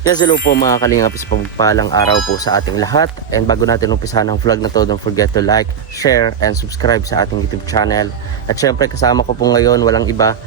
Yes, hello po mga kalingap, sa pagpalang araw po sa ating lahat. And bago natin umpisahan ang vlog na to, don't forget to like, share, and subscribe sa ating YouTube channel. At syempre kasama ko po ngayon, walang iba,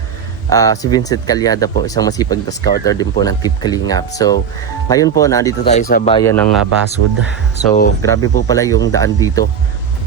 si Vincent Calyada po, isang masipag na scouter din po ng Team Kalingap. So ngayon po, nandito tayo sa bayan ng Basud. So grabe po pala yung daan dito,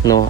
no?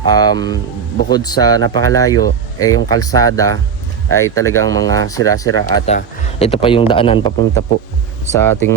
Bukod sa napakalayo, yung kalsada ay talagang mga sira-sira at ito pa yung daanan papunta po sa ating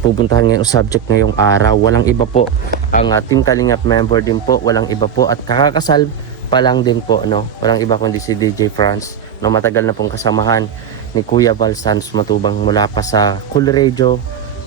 pupuntahan ngayon o subject ngayong araw. Walang iba po, ang Team Kalingap member din po, walang iba po, at kakakasal pa lang din po, no? Walang iba kundi si DJ France, no? Matagal na pong kasamahan ni Kuya Val Santos Matubang mula pa sa Cool Radio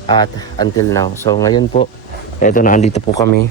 at until now. So ngayon po, eto na, andito po kami.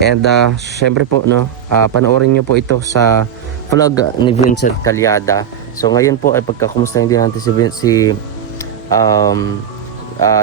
And syempre po, no, panoorin nyo po ito sa vlog ni Vincent Calyada. So ngayon po ay pagkakumustahin din natin si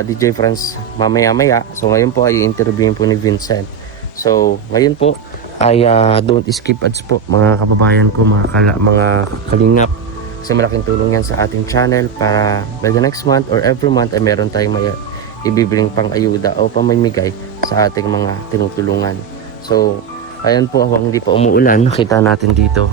DJ France mamaya-maya. So ngayon po ay interviewin po ni Vincent. So ngayon po ay don't skip ads po mga kababayan ko, mga kalingap, kasi malaking tulong yan sa ating channel para by the next month or every month ay meron tayong may ibibiling pang ayuda o pamimigay sa ating mga tinutulungan. So ayan po, habang hindi pa umuulan, nakita natin dito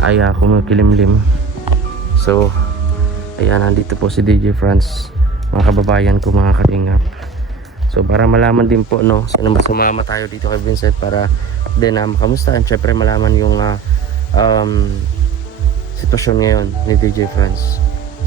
ay kumikilimlim. So ayan, nandito po si DJ France, mga kababayan ko, mga kalingap. So para malaman din po, no, sumama tayo dito kay Vincent para din makamusta, and syempre malaman yung sitwasyon ngayon ni DJ France.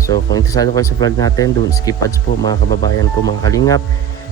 So kung interesado kayo sa vlog natin, don't skip ads po mga kababayan ko, mga kalingap.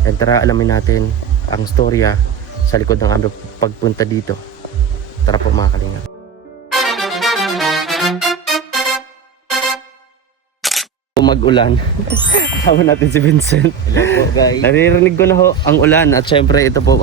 And tara, alamin natin ang storya sa likod ng aming pagpunta dito. Tara po mga kalingap. Mag-ulan. Kasama natin si Vincent. Hello po guys. Naririnig ko na ho ang ulan, at syempre ito po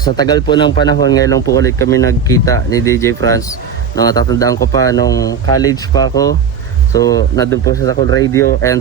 sa tagal po ng panahon, ngayon lang po ulit kami nagkita ni DJ France. Natatandaan ko pa nung college pa ako. So nandun po sa Cool Radio, and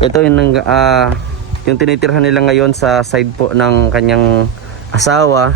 ito yung tinitirhan nila ngayon sa side po ng kanyang asawa.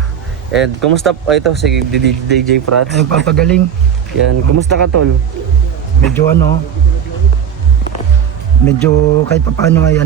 And kumusta po ito si DJ France? Ay, papagaling. Yan, kumusta ka tol? Medyo kahit paano ay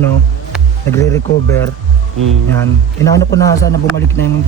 nagre-recover. Yan. Inaano ko na sana bumalik na yung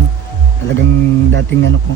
talagang dating ko.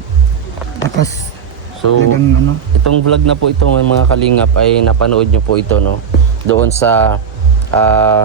Lakas. So talagang itong vlog na po ito mga kalingap ay napanood nyo po ito, no? Doon sa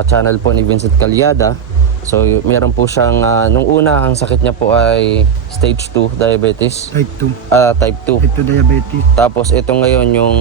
channel po ni Vincent Calyada. So meron po siyang nung una ang sakit niya po ay stage 2 diabetes. Type 2. Type 2. Type 2 diabetes. Tapos ito ngayon yung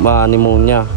pneumonia.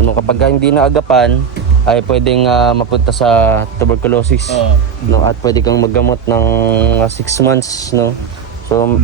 No, kapag hindi naagapan ay pwedeng mapunta sa tuberculosis. No, at pwede kang maggamot ng 6 months, no. So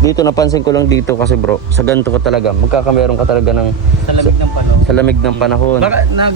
dito napansin ko lang dito kasi bro, sa ganito ka talaga magkakameron ka talaga ng sa lamig ng panahon.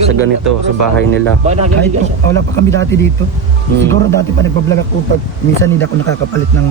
Sa ganito sa bahay nila. Kahit wala pa kami dati dito. Siguro dati pa nagpa-vlog ako pag minsan hindi ako nakakapalit ng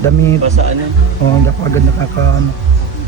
damit. Hindi ako agad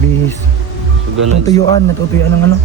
bihis. So ganun. Natutuyuan ng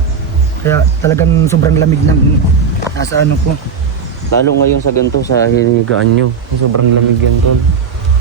kaya talagang sobrang lamig ng nasa ko. Lalo ngayon sa ganito, sa hinigaan nyo, sobrang lamig yan tol.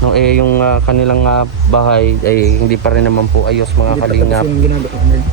No, yung kanilang bahay ay hindi pa rin naman po ayos mga kalingap.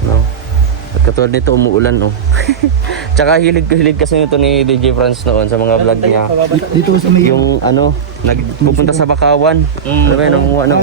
No? At katulad nito, umuulan, oh. Tsaka hilig kasi nito ni DJ France noon sa mga vlog niya. Dito sa may yung nagpupunta sa Bakawan. Alam mo yun, nanguha ng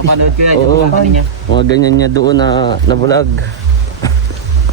papanood ko yan, mga ganyan niya doon na vlog.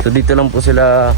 So dito lang po sila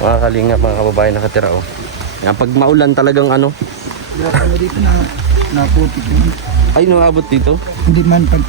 mga kalingap, mga kababayan nakatira, oh. Yan, pag maulan talagang dito na putik yun. ay naabot dito. Hindi man pag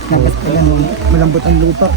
malambot ang lupa.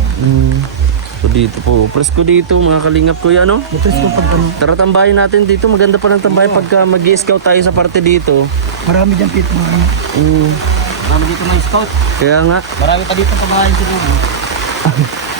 So dito po, presko dito mga kalingap ko yan, no? Presko pag Tara tambahin natin dito, maganda pa ng tambahin pagka mag-i-scout tayo sa parte dito. Marami dyan pito Marami dito mga scout. Kaya nga. Marami pa dito tambahin siguro.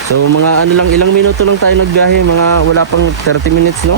So mga ilang minuto lang tayo nagbiyahe, mga wala pang 30 minutes, no?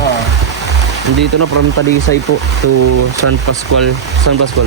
Dito na from Talisay po to San Pascual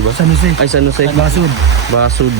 ba? San Jose. Ay, San Jose. Basud.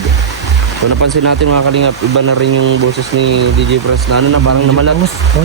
So napansin natin mga kalingap, iba na rin yung boses ni DJ France na parang namalat.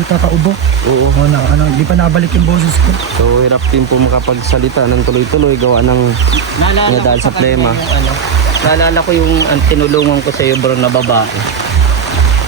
Kakaubo. Oo. Di pa nabalik yung boses ko. So hirap din po makapagsalita ng tuloy-tuloy gawa ng dahil sa plema. Naalala ko yung tinulungan ko sa iyo bro na babae.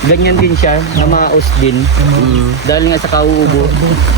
Ganyan din siya, namaos din. Dahil nga sa kauubo,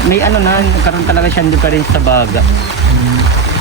may nagkaroon talaga siyang difference sa baga.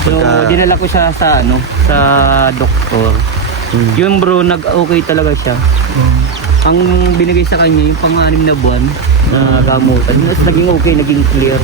So, Pagka- dinala ko siya sa sa doktor. Yung bro, nag-okay talaga siya. Ang binigay sa kanya, yung pang-anim na buwan na gamutan. Mas naging okay, naging clear.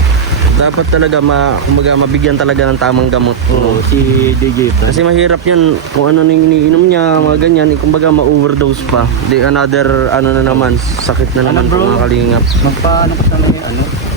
Dapat talaga kumbaga mabigyan talaga ng tamang gamot. Oo, si DJ Franz. Kasi mahirap yun kung ano nang iniinom niya, mga ganyan, kumbaga ma-overdose pa. Di another na naman, sakit na naman bro? mga kalingap. Magpaano ko sana yung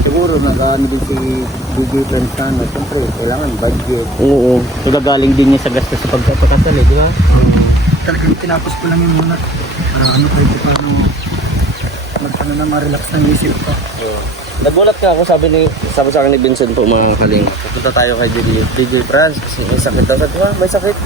siguro nag-ano din si DJ Franz sana. Siyempre, kailangan budget. Oo. So, gagaling din niya sa gastos sa pagkakasal di ba? Talagang tinapos ko lang yun muna. Para kahit paano na ma-relax ng isip ko. Nagulat ka ako, sabi sa akin ni Vincent po mga kalingap. Pupunta tayo kay DJ Franz kasi may sakit daw. Sabi ko, may sakit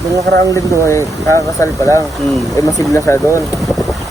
nung nakaraang linggo kakakasal pa lang. Masigla siya doon.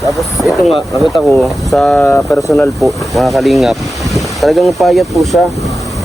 Tapos ito nga, nakita ko sa personal po mga kalingap. Talagang payat po siya.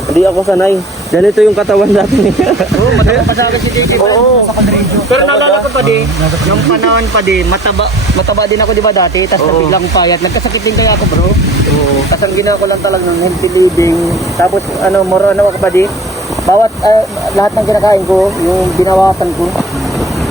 Hindi ako sanay. Ganito yung katawan natin. Oo, mataba pa sa akin si DJ Franz. Oo. Pero naalala ko pa di, nung panahon pa di, mataba din ako di ba dati, tapos Oo. biglang payat. Nagkasakit din kaya ako bro. Oo. Tapos ang ginawa ko lang talaga ng healthy living. Tapos moro ako pa di, bawat lahat ng kinakain ko, yung binawasan ko.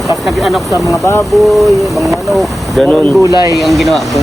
Tapos nag-anak sa mga baboy, mga manok, Ganun. mga gulay ang ginawa ko.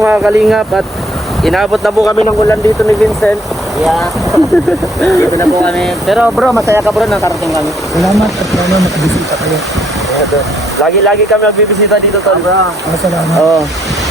Mga kalingap at inaabot na po kami ng ulan dito ni Vincent. Yeah. Dito na po kami. Pero bro, masaya ka bro, nakarating kami. Salamat at nakabisita kayo. Lagi-lagi kami magbibisita dito tol. Salamat. Oo.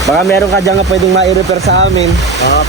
Baka meron ka dyan nga pwedeng ma-repair sa amin. Oo,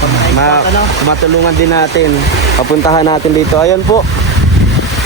Matulungan din natin. Papuntahan natin dito. Ayun po.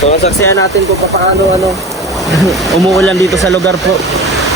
So, saksihan natin kung paano umuulan dito sa lugar po.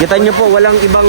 Kita nyo po, walang ibang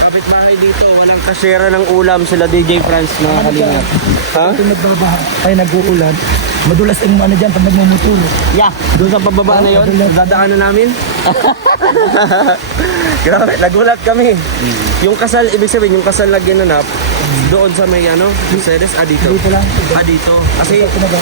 kapitbahay dito. Walang kasyera ng ulam sila DJ Franz mga kalingap. Ha? Kung nagbabaha, ay nag-uulan, madulas ang ano dyan pag nagmumutulo. Yeah. Doon sa pababa na yun, dadaanan namin. Grabe, nagulat kami. Yung kasal, ibig sabihin, yung kasal na ginanap, doon sa may Mercedes, dito. Dito lang. Dito. Kasi, Pinaga.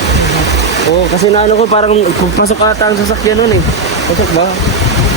kasi naano ko, parang pasok ata ang sasakyan nun eh. Pasok ba?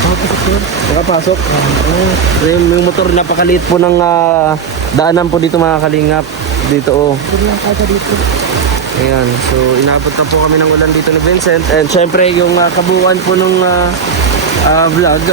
Pasok yun. Nakapasok. Yung motor, napakaliit po ng daanan po dito mga kalingap. Dito Dito lang kaya dito. Ayan, so inabot na po kami ng ulan dito ni Vincent and syempre yung kabuuan po nung vlog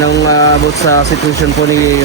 nung about sa situation po ni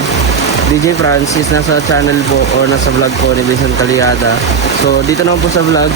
DJ Franz is nasa channel po o nasa vlog po ni Vincent Caliada. So dito naman po sa vlog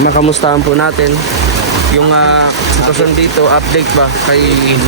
makamustahan po natin yung sitwasyon dito, update ba kay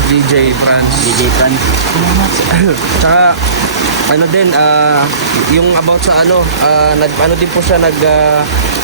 DJ Franz. DJ Franz. Tsaka din yung about sa din po siya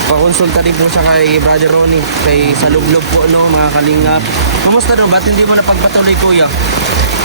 pakonsulta din po siya kay Brother Ronnie kay sa lublob po mga kalingap. Kamusta ba't hindi mo napagpatuloy kuya?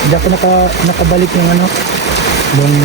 Hindi ako nakabalik yung yung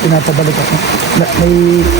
pinapabalik ako. May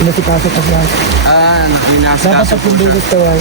inasikaso kasi ako. Dapat Minaskas sa pundo gusto ay.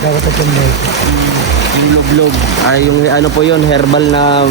Dapat sa pundo. yung lublob yung po yun herbal na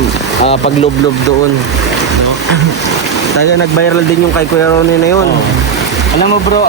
paglublob doon no? Tayo nag-viral din yung kay Kuya Ronnie na yun. Alam mo bro,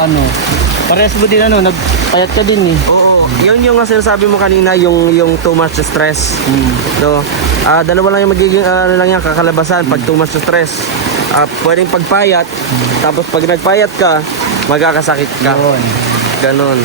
parehas mo din nagpayat ka din eh. Oo, yun yung sinasabi mo kanina, yung too much stress. No? Dalawa lang yung magiging kakalabasan pag too much stress. Pwedeng pagpayat, tapos pag nagpayat ka, magkakasakit ka. Ganon.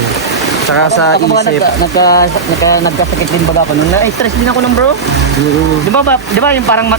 Saka sa Ako ba isip. nagkasakit din baga ako nun. Na-stress din ako bro. Di ba yung parang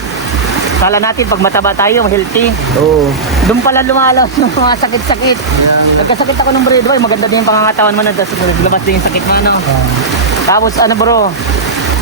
kala natin pag mataba tayo, healthy. Oo. Doon pala lumalas yung mga sakit-sakit. Nagkasakit ako bro, di ba? Maganda din yung pangangatawan mo tapos labas din yung sakit mo Tapos bro,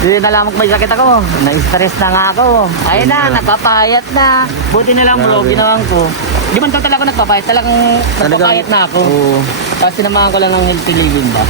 hindi nalaman ko may sakit ako. Na-stress na nga ako. Ayun na, napapayat na. Buti na lang bro, ginawan ko. Di man total ako nagpapayat, talagang nagpapayat na ako. Oo. Tapos sinamahan ko lang ng healthy living ba.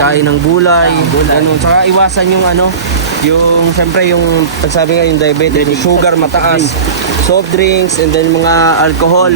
Kain ng gulay, ganun. Saka iwasan yung yung siyempre yung pagsabi nga yung diabetes, yung sugar mataas, soft drinks, and then mga alcohol.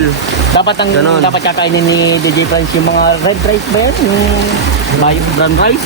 Dapat dapat kakainin ni DJ Franz yung mga red rice ba yan? Yung brown rice,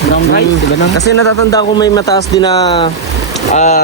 ganun. Kasi natatanda ko may mataas din na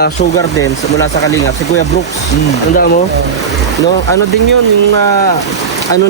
sugar din mula sa Kalingap, si Kuya Brooks. Tanda mo? No, din yun yung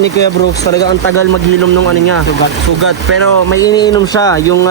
ni Kuya Brooks, talaga ang tagal maghilom nung niya, sugat. Pero may iniinom siya, yung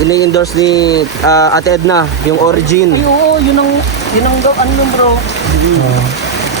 ini-endorse ni Ate Edna, yung Origin. Ay oo, yun ang bro.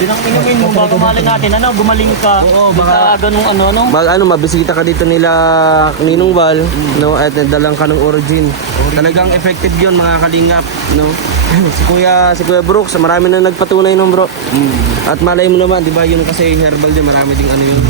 Pinang-inumin mo bago malin natin, ano, gumaling ka. Oo, baka ganung ano. Mabisita ka dito nila Ninong Val, no, at dalang ka ng origin. Talagang effective 'yon, mga kalingap, no. si Kuya Brooks, marami na nagpatunay nung bro. At malay mo naman, 'di ba, yun kasi herbal din, marami ding ano yung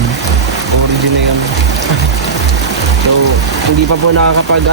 origin na yun. So, hindi pa po nakakapag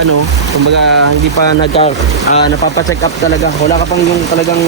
kumbaga hindi pa napapa-check up talaga. Wala ka pang yung talagang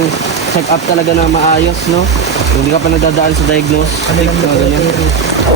check up talaga na maayos, no? Hindi ka pa nadadaan sa diagnose. Ano lang Mga ganyan.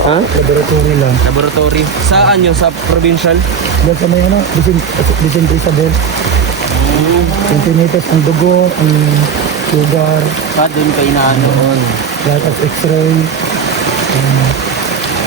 Ha? laboratory lang. Laboratory. Saan yun? Sa provincial? Diyan sa may Vicente Isabel. Centimeters ang dugo, ang sugar, Doon kayo na ano. lahat of x-ray.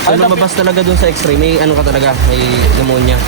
So, lumabas talaga dun sa x-ray. May ano ka talaga? May pneumonia.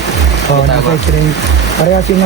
Nasa x-ray. Parehas yung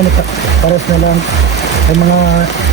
parehas na lang. Ay mga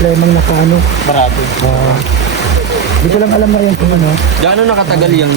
lemang nakaano. Barado. Di ko lang alam na yun kung ano. Gaano nakatagal yung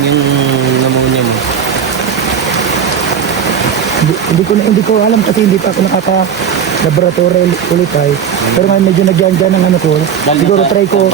pneumonia mo? Hindi ko alam kasi hindi pa ako laboratory ulit ay. Pero ngayon medyo nagyan dyan ng ano ko. Siguro try kung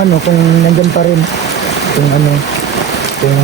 ano, kung nandyan pa rin. Kung ano, kung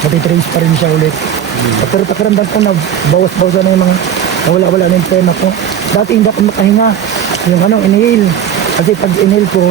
matitrace pa rin siya ulit. Pero pakiramdam ko na bawas-bawas na yung mga nawala-wala na yung pena ko. Dati hindi ako makahinga. Yung ano, inhale. Kasi pag inhale ko,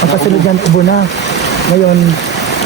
ang kasunod niyan ubo na. Ngayon,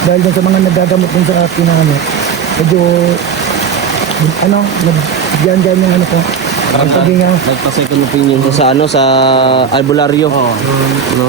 dahil dun sa mga nagagamot dun sa akin na ano, medyo nagyan-dyan yung ano ko. Ang paghinga. Nagpa-second opinion sa sa albularyo. No?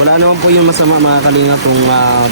Wala naman po yung masama, mga kalinga, kung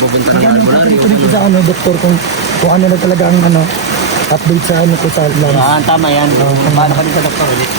pupunta ng albularyo. Ito sa ano, doktor, kung ano na talaga ang ano, update sa ano ko sa lungs. Tama yan. Paano ka din sa doktor ulit?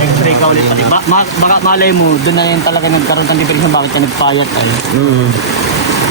X-ray ka ulit pati. Baka malay mo, doon na yun talaga nagkaroon ng difference kung bakit ka nagpayat ay.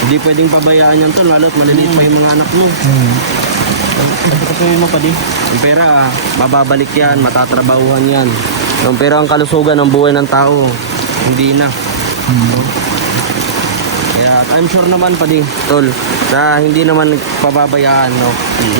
Hindi pwedeng pabayaan yan to, lalo't maliliit pa yung mga anak mo. Pagkatuloy mo pa din. Yung pera, mababalik yan, matatrabahuhan yan. Yung pera ang kalusugan ng buhay ng tao, hindi na. No? Kaya I'm sure naman pa din, tol, na hindi naman pababayaan, no,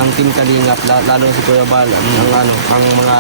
ng Team Kalingap, lalo si Kuya Bal, ang mga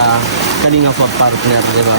Kalingap partner, di ba?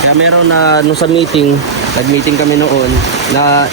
Kaya meron na nung sa meeting, nag-meeting kami noon na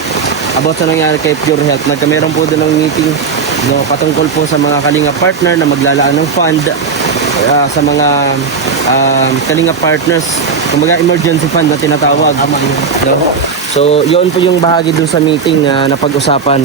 about sa nangyari kay Pure Health, meron po doon ng meeting, no, patungkol po sa mga Kalingap partner na maglalaan ng fund sa mga Kalingap partners, kumbaga emergency fund na tinatawag. No? So, yun po yung bahagi dun sa meeting na napag-usapan,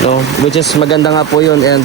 no? Which is maganda nga po yun, and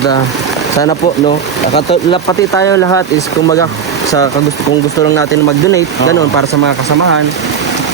sana po, no, pati tayo lahat is kumbaga kung gusto lang natin mag-donate, ganun, para sa mga kasamahan.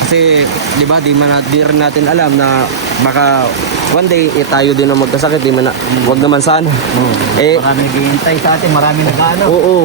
Kasi, di ba, di rin natin alam na baka one day tayo din ang magkasakit, wag naman sana. Marami naghihintay sa atin, marami nag-ano. Oo.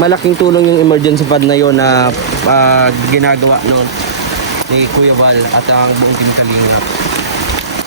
Malaking tulong yung emergency fund na yon na ginagawa noon ni Kuya Val at ang buong Team Kalingap.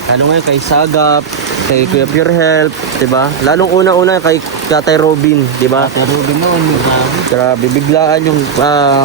Lalo ngayon kay Sagap, kay Kuya Pure Health, 'di ba? Lalong una-una kay Tatay Robin, 'di ba? Tatay Robin noon, Grabe, biglaan yung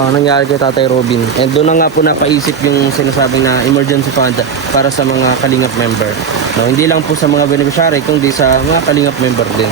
nangyari kay Tatay Robin. And doon na nga po napaisip yung sinasabing na emergency fund para sa mga Kalingap member. No, hindi lang po sa mga beneficiary, kundi sa mga Kalingap member din.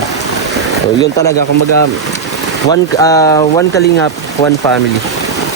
So, yun talaga, kumbaga, one Kalingap, one family.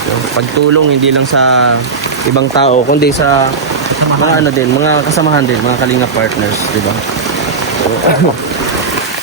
So, pagtulong hindi lang sa ibang tao, kundi sa mga mga kasamahan din, mga Kalingap partners, di ba? So,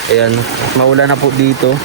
ayan, maula na po dito.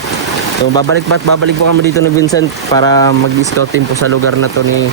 So, babalik po kami dito ni Vincent para mag-scout team po sa lugar na to ni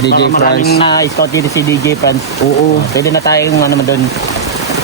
DJ France. Maraming na-scout dito si DJ France. Oo. Pwede na tayo kung ano doon.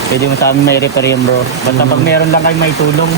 Pwede mo sa amin may repair yan, bro. Basta pag meron lang kayo may tulong.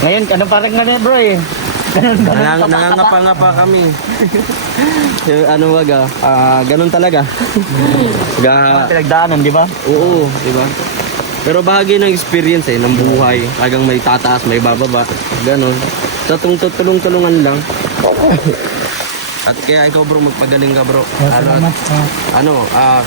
Ngayon, parang nga na, bro eh. Nangangapa-ngapa kami. Ganun talaga. Pinagdaanan, di ba? Oo, di ba? Pero bahagi ng experience ng buhay. Talagang may tataas, may bababa. Ganun. So, tulong-tulungan lang. At kaya ikaw, bro, magpagaling ka, bro. Salamat.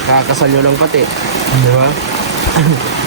Kakasal nyo lang pati. Di ba?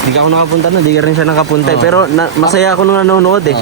Hindi ka ako nakapunta na, di ka rin siya nakapunta. Pero masaya ako nung nanonood eh.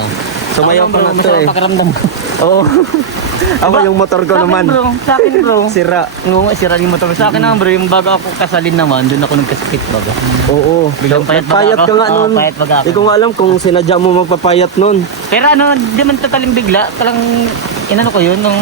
Sumayaw pa na to eh. Pakiramdam ko. Oo. Ako yung motor ko naman. Sa akin bro. Sira. Sira yung motor. Sa akin naman bro, yung bago ako kasalin naman, doon ako nagkasakit bago. Oo. Biglang payat Payat baga ka nga ako. nun. Payat baga ako. Hindi ko nga alam kung sinadya mo magpapayat nun. Pero di man tataling bigla. Talang inano ko yun, nung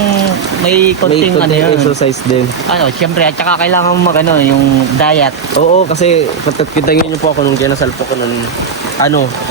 may konting ano yun. exercise din. Ano, siyempre, at saka kailangan mo mag, ano, yung diet. Oo, kasi kitangin niyo po ako nung kinasal po ko nun,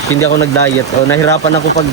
hindi ako nag-diet. O, nahirapan ako pag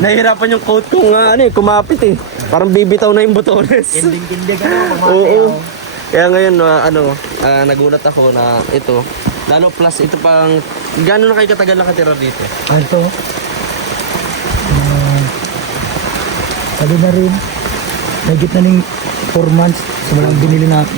nahirapan yung coat kong kumapit eh. Parang bibitaw na yung botones. Kindig-kindig, ano, Oo. Kaya ngayon, nagulat ako na ito. Lalo plus ito pang, gano'n na kayo katagal nakatira dito? Ito. Sabi na rin, nagit na ng 4 months simulang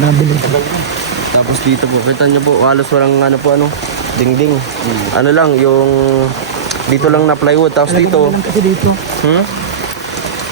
nabili. Tapos dito po, kita nyo po, halos walang dingding. Ano lang, yung dito lang na plywood. Tapos dito, Lang kasi dito.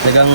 nagang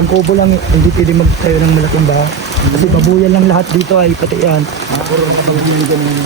Ang kubo lang, hindi pwede magtayo ng malaking bahay. Kasi babuyan lang lahat dito ay pati yan. Puro nakapagbiligan ng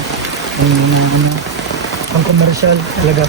pang commercial talaga.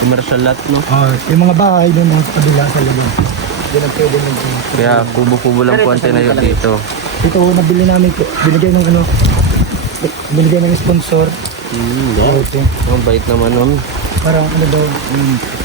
commercial lot, no? Yung mga bahay doon sa kabila sa labas. Doon ang pwede mag Kaya kubo-kubo lang po ang tinayo dito. Ito nabili namin, binigay ng binigay ng sponsor. Okay. Ang bait naman nun. Parang daw,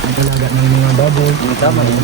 nagalaga ng mga baboy. Tama yun.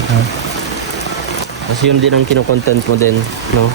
Kasi yun din ang kinokontent mo din, no?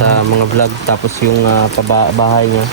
Sa mga vlog. Tapos yung bahay niya.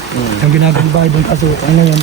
Ang ginagawa bahay doon kaso, ngayon,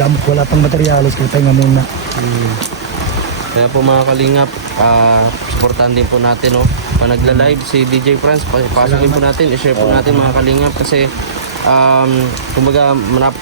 wala pang materialis, kaya tayo nga muna. Kaya po mga kalingap, supportahan din po natin, no? Pag nagla-live si DJ Franz, pasok po natin, i-share po natin mga kalingap kasi kumbaga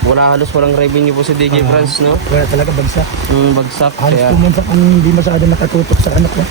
walang revenue po si DJ Franz, no? Kaya talaga bagsak. Bagsak Halos kaya pumunta kung hindi masyado nakatutok sa anak ko.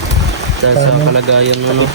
dahil sa kalagayan mo, no?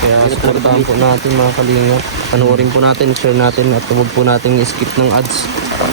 Kaya supportahan po natin mga kalingap. Panoorin po natin, share natin at huwag po natin skip ng ads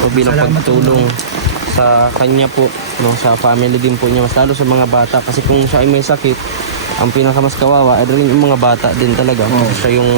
o bilang Salamat pagtulong sa kanya po, no, sa family din po niya, mas lalo sa mga bata kasi kung siya ay may sakit, ang pinakamas kawawa ay rin yung mga bata din talaga. Siya yung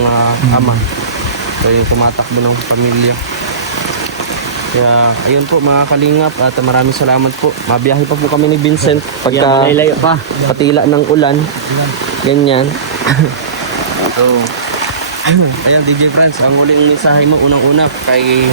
ama, siya yung tumatakbo ng pamilya. Kaya ayun po mga kalingap at maraming salamat po. Mabiyahe pa po kami ni Vincent pagka patila ng ulan, ganyan. So ayan DJ Franz, ang huling mensahe mo unang-una kay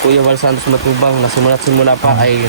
Kuya Val Santos Matubang na simula pa ay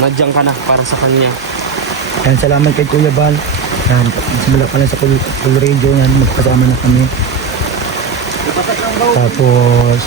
nandiyan ka na para sa kanya. Yan, salamat kay Kuya Bal. Yan, simula pa lang sa Cool Radio, yan, magkasama na kami. Tapos,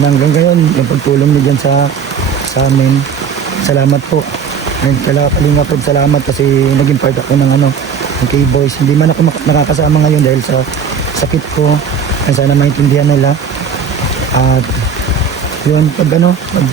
hanggang ngayon, yung pagtulong niyo dyan sa amin. Salamat po. And kalinga po, salamat kasi naging part ako ng ng K-Boys. Hindi man ako nakakasama ngayon dahil sa sakit ko. And sana maintindihan nila. At yun, pag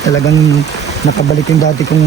talagang nakabalik yung dati kong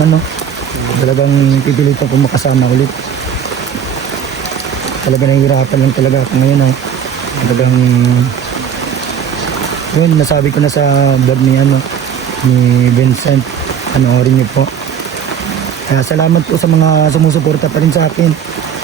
talagang pipilitan ko makasama ulit. Talaga nahihirapan lang talaga ako ngayon. Talagang yun, nasabi ko na sa vlog ni Vincent. Panoorin niyo po. Kaya salamat po sa mga sumusuporta pa rin sa akin.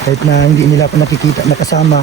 Kahit na hindi nila ako nakikita nakasama.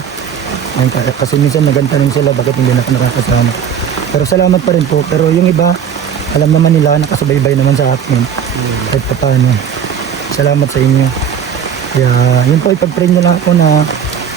Kasi minsan naganta rin sila bakit hindi na ako nakakasama. Pero salamat pa rin po. Pero yung iba, alam naman nila, nakasubaybay naman sa akin. Kahit pa paano. Salamat sa inyo. Kaya yun po, ipag-pray nyo lang ako na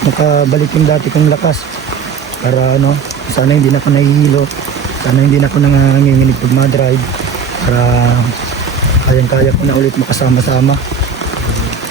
makabalik yung dati kong lakas. Para sana hindi na ako nahihilo. Sana hindi na ako nanganginginig pag ma-drive. Para kayang-kaya ko na ulit makasama-sama.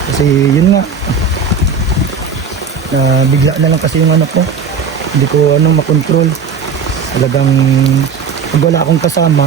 Kasi yun nga, bigla na lang kasi yung ko. Hindi ko makontrol. Talagang pag wala akong kasama,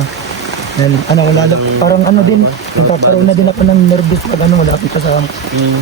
parang din, nagkakaroon na din ako ng nervous pag wala akong kasama.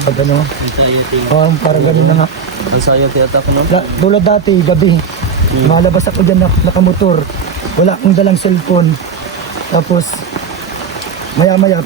Pag parang ganun na nga. Anxiety attack, no? Tulad dati, gabi, malabas ako dyan nakamotor, wala akong dalang cellphone. Tapos, maya-maya,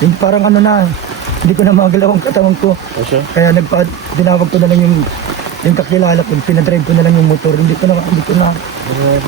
yung parang hindi ko na magalaw ang katawan ko. Kaya tinawag ko na lang yung kakilala ko, pinadrive ko na lang yung motor. Hindi ko na,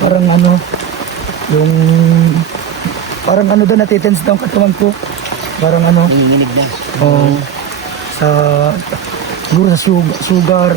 parang yung, parang doon, natitense na ang katawan ko. Parang Nanginginig na. Siguro sa sugar,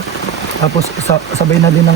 tapos sabay na din ng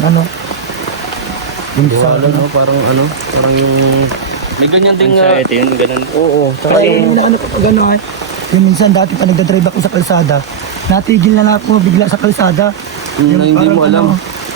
yung Wala, no? Parang yung may ganyan din Anxiety yun, ganun. Oo, Kaya yung kapag yung minsan dati pa nagdadrive ako sa kalsada, natigil na ako bigla sa kalsada. na hindi parang mo alam.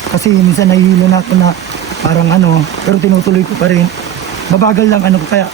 Kasi minsan nahihilo na ako na parang pero tinutuloy ko pa rin. Mabagal lang kaya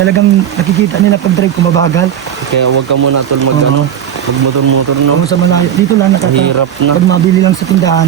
talagang nakikita nila pag drive ko mabagal. Kaya huwag ka muna tol Magmotor-motor, no? Kung sa malayo, dito lang Mahirap na. Pag mabili lang sa tindahan,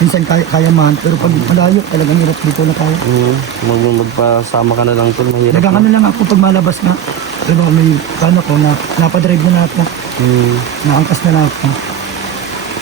minsan kaya man. Pero pag malayo, talagang hirap dito na kaya. Magpasama ka na lang, tol. Mahirap na. Nagkakano lang ako pag malabas na. Pero may paano ko na napadrive na ako. Naangkas na lang ako.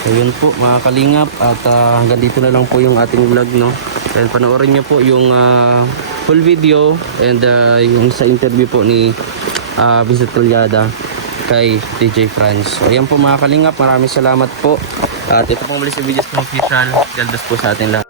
Ayun po mga kalingap at hanggang dito na lang po yung ating vlog, no. And panoorin niyo po yung full video and yung sa interview po ni Vincent Tulyada kay DJ Franz. So ayan po mga kalingap, maraming salamat po. At ito po muli sa Videos Official. God bless po sa ating lahat.